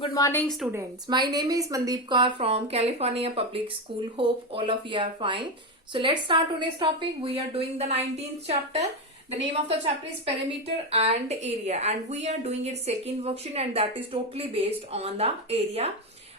Good morning, students. My name is Mandeep Kaur from California Public School. Hope all of you are fine. So let's start today's topic. We are doing the 19th chapter. The name of the chapter is Perimeter and Area, and we are doing its second worksheet, and that is totally based on the area.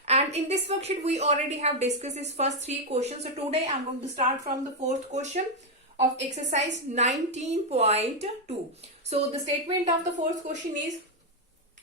And in this worksheet, we already have discussed its first three questions. So today I'm going to start from the fourth question of exercise 19.2. So the statement of the fourth question is,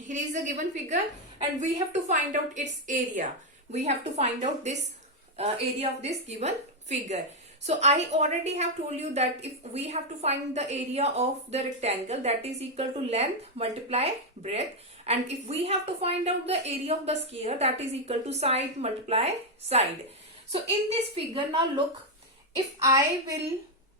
here is the given figure and we have to find out its area. We have to find out this area of this given figure. So I already have told you that if we have to find the area of the rectangle, that is equal to length multiply breadth. And if we have to find out the area of the sphere, that is equal to side multiply side. So in this figure, now look, if I will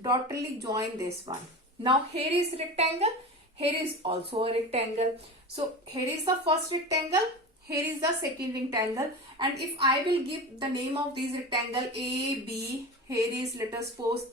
dotally join this one. Now here is rectangle. Here is also a rectangle. So here is the first rectangle. Here is the second rectangle. And if I will give the name of this rectangle A, B, here is, let us suppose,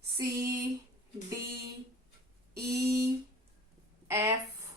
C, D, E, F,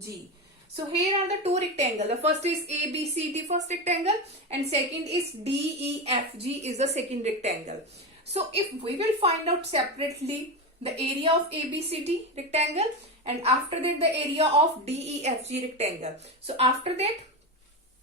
G. So here are the two rectangles. The first is A, B, C, D, first rectangle. And second is D, E, F, G is the second rectangle. So if we will find out separately the area of ABCD rectangle and after that the area of DEFG rectangle. So after that,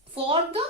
for the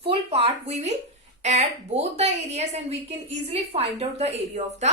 full part, we will add both the areas and we can easily find out the area of the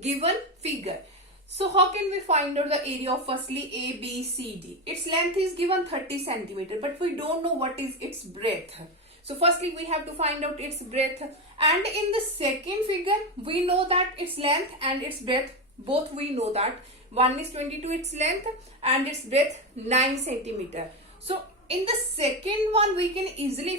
given figure. So how can we find out the area of firstly ABCD? Its length is given 30 centimeter, but we don't know what is its breadth. So firstly we have to find out its breadth, and in the second figure we know that its length and its breadth, both we know that. One is 22 its length and its breadth 9 centimeter. So in the second one we can easily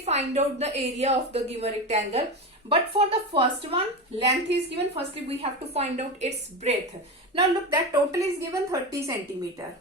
find out the area of the given rectangle. But for the first one, length is given. Firstly we have to find out its breadth. Now look, that total is given 30 centimeter.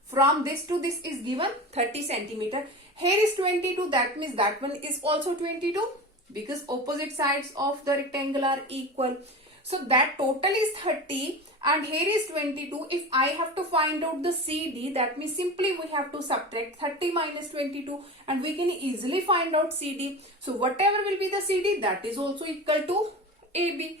From this to this is given 30 centimeter. Here is 22. That means that one is also 22 because opposite sides of the rectangle are equal. So that total is 30 and here is 22. If I have to find out the CD, that means simply we have to subtract 30 minus 22 and we can easily find out CD. So whatever will be the CD, that is also equal to AB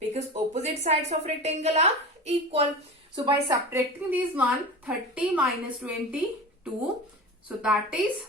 because opposite sides of rectangle are equal. So by subtracting these one, 30 minus 22, so that is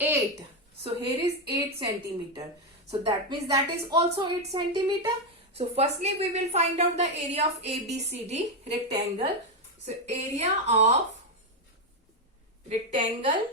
8. So here is 8 centimeter. So that means that is also 8 centimeter. So firstly we will find out the area of ABCD rectangle. So area of rectangle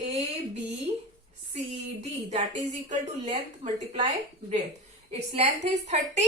ABCD, that is equal to length multiply breadth. Its length is 30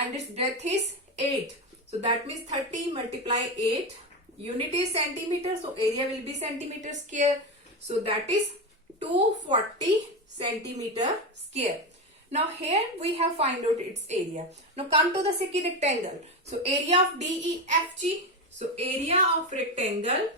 and its breadth is 8. So that means 30 multiply 8. Unit is centimeter, so area will be centimeter square. So that is 240 centimeter square. Now here we have find out its area. Now come to the second rectangle. So area of DEFG. So area of rectangle.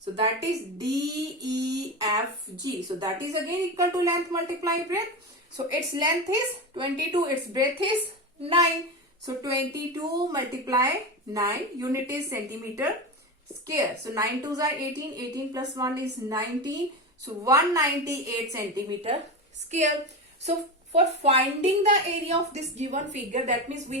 So that is DEFG. So that is again equal to length multiply breadth. So its length is 22. Its breadth is 9. So 22 multiply 9. Unit is centimeter square. So 9 2s are 18. 18 plus 1 is 19. So 198 centimeter square. So for finding the area of this given figure, that means we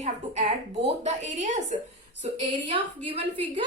have to add both the areas. So area of given figure.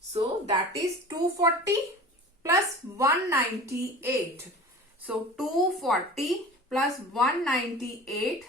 So that is 240 plus 198. So 240 plus 198,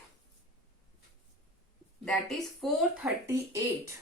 that is 438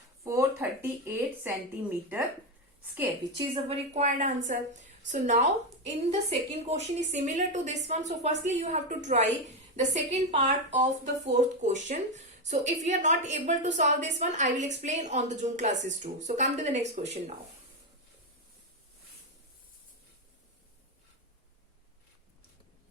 centimeter square, which is our required answer. So now in the second question is similar to this one. So firstly you have to try the second part of the fourth question. So if you are not able to solve this one, I will explain on the Zoom classes too. So come to the next question now.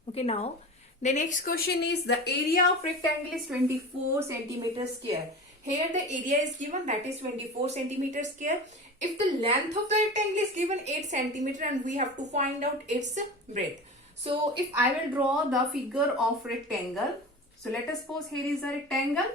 Okay, now the next question is the area of rectangle is 24 centimeter square. Here the area is given, that is 24 centimeter square. If the length of the rectangle is given 8 centimeter and we have to find out its breadth. So if I will draw the figure of rectangle, so let us suppose here is a rectangle.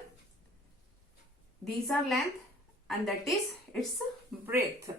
These are length and that is its breadth.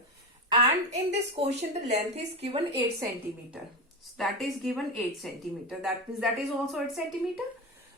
And in this question the length is given 8 centimeter. So that is given 8 centimeter. That means that is also 8 centimeter.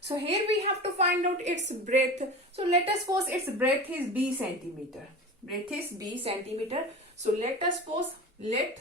So here we have to find out its breadth. So let us suppose its breadth is b centimeter. Breadth is b centimeter. So let us suppose let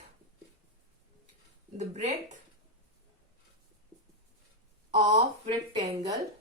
the breadth of rectangle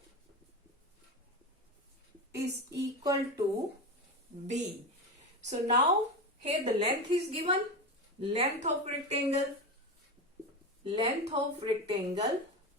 is equal to b. So now here the length is given. Length of rectangle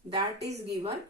that is given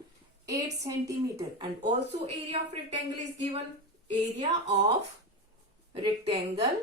8 centimeter, and also area of rectangle is given. Area of rectangle,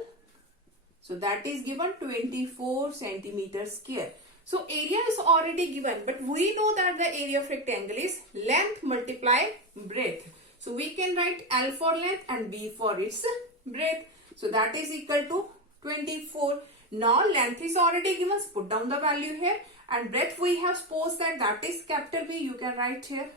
so that is given 24 centimeter square. So area is already given, but we know that the area of rectangle is length multiply breadth. So we can write L for length and B for its breadth. So that is equal to 24. Now length is already given, so put down the value here, and breadth we have supposed that is capital B. You can write here.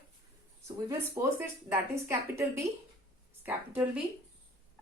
So we will suppose this, that is capital B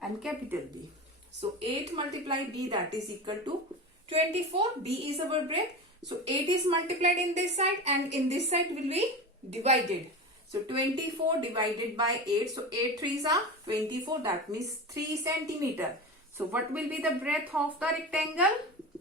and capital B. So 8 multiply B, that is equal to 24. B is our breadth. So 8 is multiplied in this side and in this side will be divided. So 24 divided by 8. So 8 3s are 24. That means 3 centimeter. So what will be the breadth of the rectangle?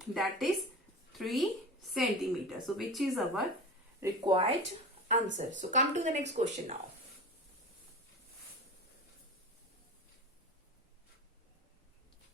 That is 3 centimeter. So which is our required answer. So come to the next question now.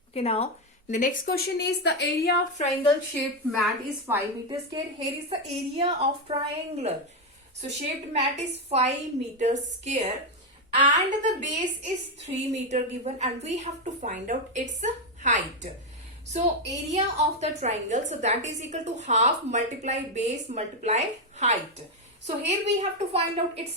Okay, now the next question is the area of triangle shaped mat is 5 meters square. Here is the area of triangular. So shaped mat is 5 meters square and the base is 3 meter given, and we have to find out its height. So area of the triangle, so that is equal to half multiply base multiply height. So here we have to find out its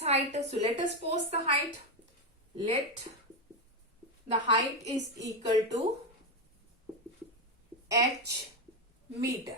height. So let us suppose the height. Let the height is equal to h meter.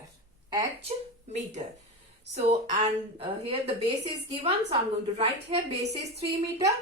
So and here the base is given. So I'm going to write here base is 3 meter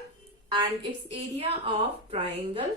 and its area of triangle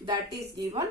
that is given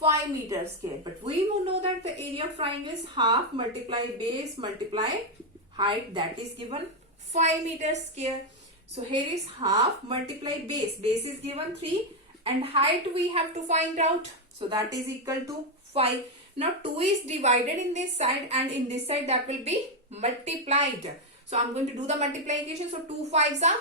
5 meters square. But we know that the area of triangle is half multiply base multiply height, that is given 5 meters square. So here is half multiply base. Base is given 3 and height we have to find out. So that is equal to 5. Now 2 is divided in this side and in this side that will be multiplied. So I'm going to do the multiplication. So 2 5s are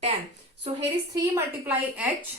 10. So here is 3 multiply h.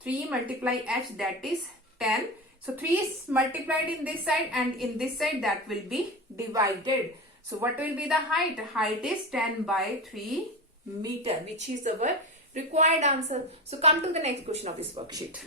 3 multiply h, that is 10. So 3 is multiplied in this side and in this side that will be divided. So what will be the height? Height is 10 by 3 meter, which is our required answer. So come to the next question of this worksheet.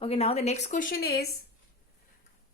Okay, now the next question is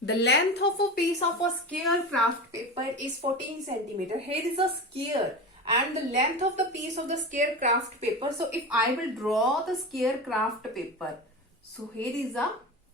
the length of a piece of a square craft paper is 14 centimeter. Here is a square and the length of the piece of the square craft paper. So if I will draw the square craft paper, so here is a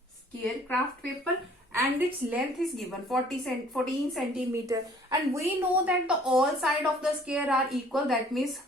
square craft paper and its length is given 14 centimeter, and we know that the all sides of the square are equal. That means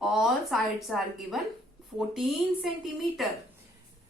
all sides are given 14 centimeter.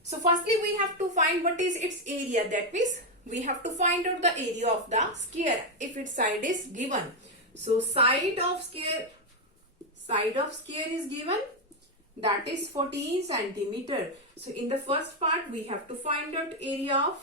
So firstly we have to find what is its area. That means we have to find out the area of the square if its side is given. So side of square is given, that is 14 centimeter. So in the first part we have to find out area of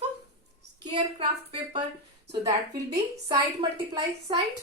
square craft paper. So that will be side multiply side.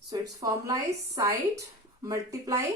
So its formula is side multiply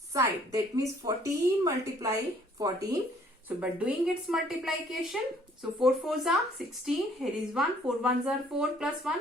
side. That means 14 multiply 14. So by doing its multiplication, so 4 4s are 16. Here is 1. 4 1s are 4 plus 1.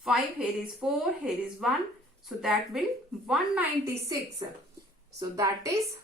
5, here is 4, here is 1. So that will 196. So that is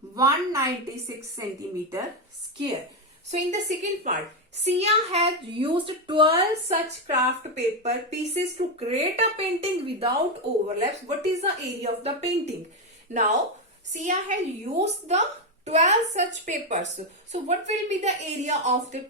196 centimeter square. So in the second part, Sia has used 12 such craft paper pieces to create a painting without overlaps. What is the area of the painting? Now, Sia has used the 12 such papers. So what will be the area of the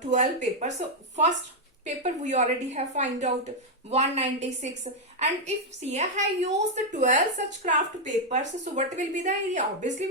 12 papers? So first paper we already have find out 196, and if Sia have used the 12 such craft papers, so what will be the area? Obviously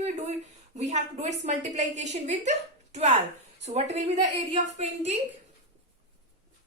we have to do its multiplication with 12. So what will be the area of painting?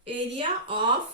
Area of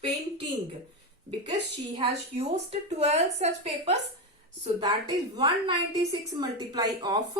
painting, because she has used 12 such papers, so that is 196 multiply of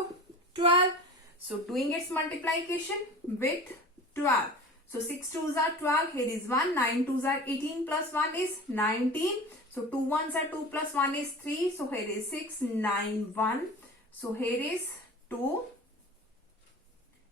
12. So doing its multiplication with 12. So 6 2s are 12, here is 1, 9 2s are 18 plus 1 is 19. So 2 1s are 2 plus 1 is 3. So here is 6, 9, 1. So here is 2,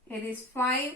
here is 5,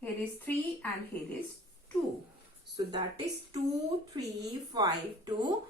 here is 3 and here is 2. So that is 2, 3, 5, 2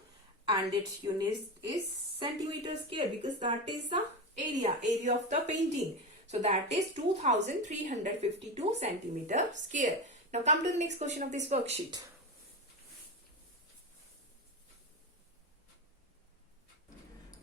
and its unit is centimeter square, because that is the area of the painting. So that is 2352 centimeter square. Now come to the next question of this worksheet.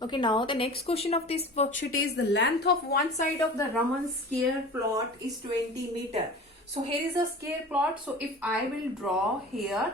Okay, now the next question of this worksheet is the length of one side of the Raman square plot is 20 meter. So here is a square plot. So if I will draw here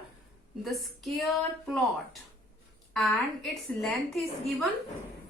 the square plot and its length is given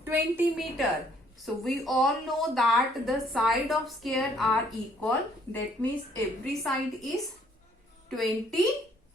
20 meter. So we all know that the side of square are equal. That means every side is 20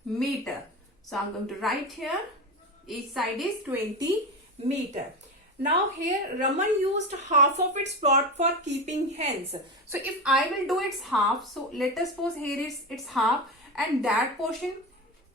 meter. So I'm going to write here each side is 20 meter. Now here Raman used half of its plot for keeping hens. So if I will do its half, so let us suppose here is its half and that portion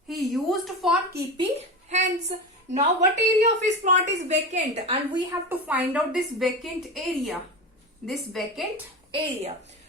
he used for keeping hens. Now what area of his plot is vacant, and we have to find out this vacant area.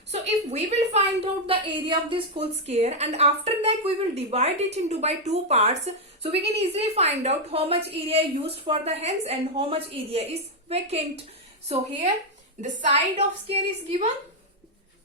So if we will find out the area of this full square and after that we will divide it into by two parts, so we can easily find out how much area used for the hens and how much area is vacant. So here the side of square is given.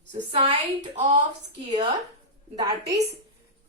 So side of square, that is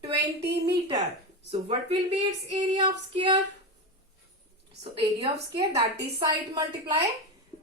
20 meter. So what will be its area of square? So area of square, that is side multiply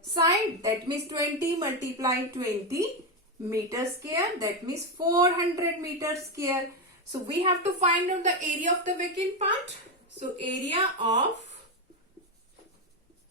side, that means 20 multiply 20 meter square, that means 400 meter square. So we have to find out the area of the vacant part. So area of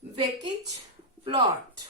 vacant plot.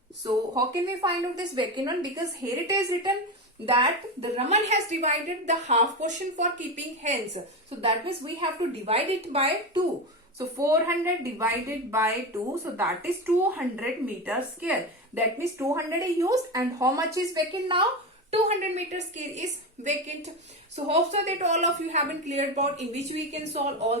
So how can we find out this vacant one? Because here it is written that the Raman has divided the half portion for keeping hens. So that means we have to divide it by 2. So 400 divided by 2. So that is 200 meter square. That means 200 is used, and how much is vacant now? 200 meter square is vacant. So hope so that all of you have been clear about in which we can solve all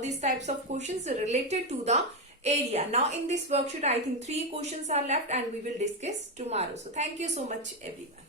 these types of questions related to the area. Now in this worksheet I think 3 questions are left and we will discuss tomorrow. So thank you so much everyone.